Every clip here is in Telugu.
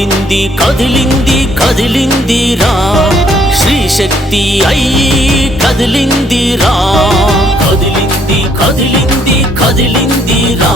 కదిలింది కదిలింది కదిలిందిరా శ్రీ శక్తి అయ్యి కదిలిందిరా కదిలింది కదిలింది కదిలిందిరా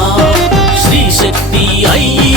శ్రీ శక్తి అయ్యి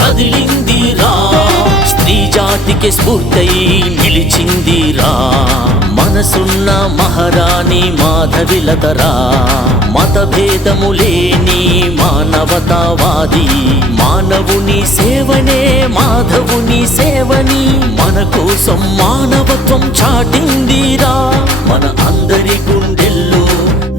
కదిలిందిరా స్త్రీ జాతికి స్ఫూర్తై నిలిచిందిరా మనసున్న మహారాణి మాధవిలతరా మతభేదము లేని మానవతావాది మానవుని సేవనే మాధవుని సేవని మన కోసం మానవత్వం చాటిందిరా మన అందరి గుండెల్లో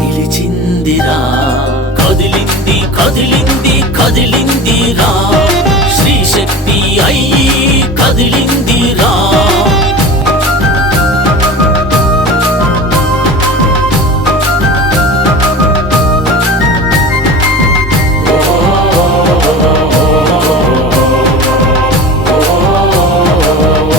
నిలిచిందిరా కదిలింది కదిలింది కదిలిందిరా శ్రీ శక్తి అయ్యి కదిలిందిరా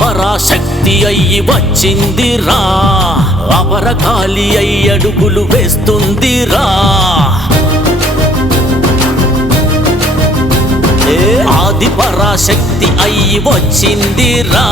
పరాశక్తి అయ్యి వచ్చిందిరా అపరకాలి అయ్యి అడుగులు వేస్తుందిరా ఆది పరాశక్తి అయ్యి వచ్చిందిరా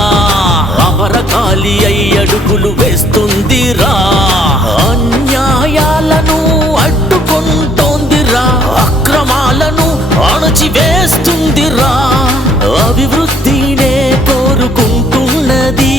అపరకాలి అయ్యి అడుగులు వేస్తుందిరా అన్యాయాలను అడ్డుకుంటోందిరా అక్రమాలను అణచివేస్తుందిరా అభివృద్ధినే కోరుకుంటున్నది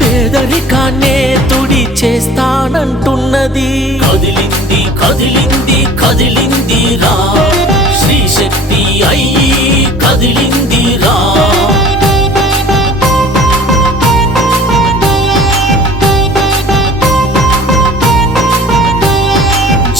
పేదరికాన్నే తుడి చేస్తానంటున్నది కదిలింది కదిలింది కదిలిందిరా శ్రీ శక్తి అయ్యి కదిలిందిరా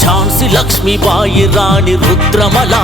ఝాన్సీ లక్ష్మీబాయి రాణి రుద్రమల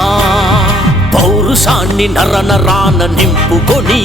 పౌరుషాన్ని నరనరాన నింపుకొని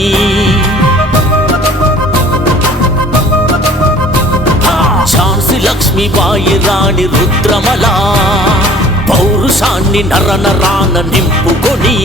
ఝాన్సీ లక్ష్మీబాయి రాణి రుద్రమల పౌరుషాన్ని నరనరాన నింపుకొని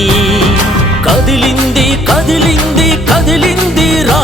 కదిలింది కదిలింది కదిలిందిరా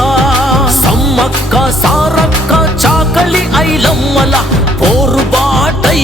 సమ్మక్క సారక్క చాకలి ఐలమ్మల పోరుబాటై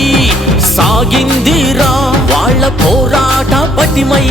సాగిందిరా వాళ్ళ పోరాట పటిమై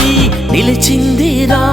నిలిచిందిరా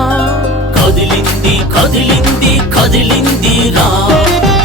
కదిలింది కదిలింది కదిలిందిరా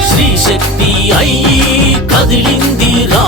శ్రీ శక్తి అయ్యి కదిలిందిరా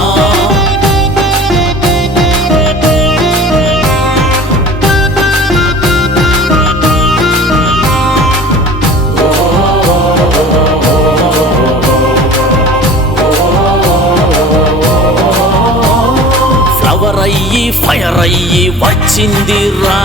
అయ్యి ఫైర్ అయ్యి వచ్చిందిరా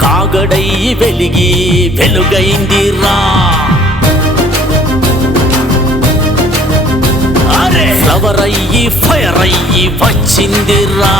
కాగడయ్యి వెలిగి వెలుగైందిరా ఫ్లవర్ అయ్యి ఫైర్ అయ్యి వచ్చిందిరా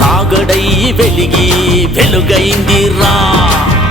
కాగడయ్యి వెలిగి వెలుగైందిరా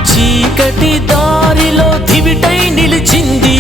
చీకటి దారిలో దివిటై నిలిచింది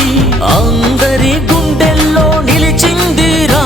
అందరి గుండెల్లో నిలిచిందిరా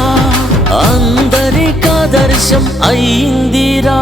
అందరికాదర్శం అయిందిరా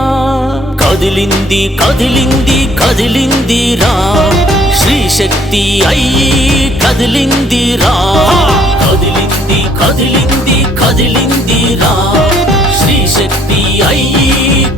కదిలింది కదిలింది కదిలిందిరా శ్రీ శక్తి అయ్యి కదిలిందిరా కదిలింది కదిలింది కదిలిందిరా శ్రీ శక్తి అయ్యి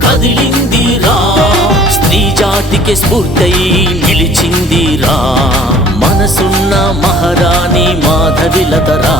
కదిలిందిరా స్త్రీ జాతికి స్ఫూర్తై నిలిచిందిరా మనసున్న మహారాణి మాధవిలతరా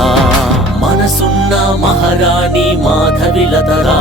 మనసున్న మహారాణి మాధవిలతరా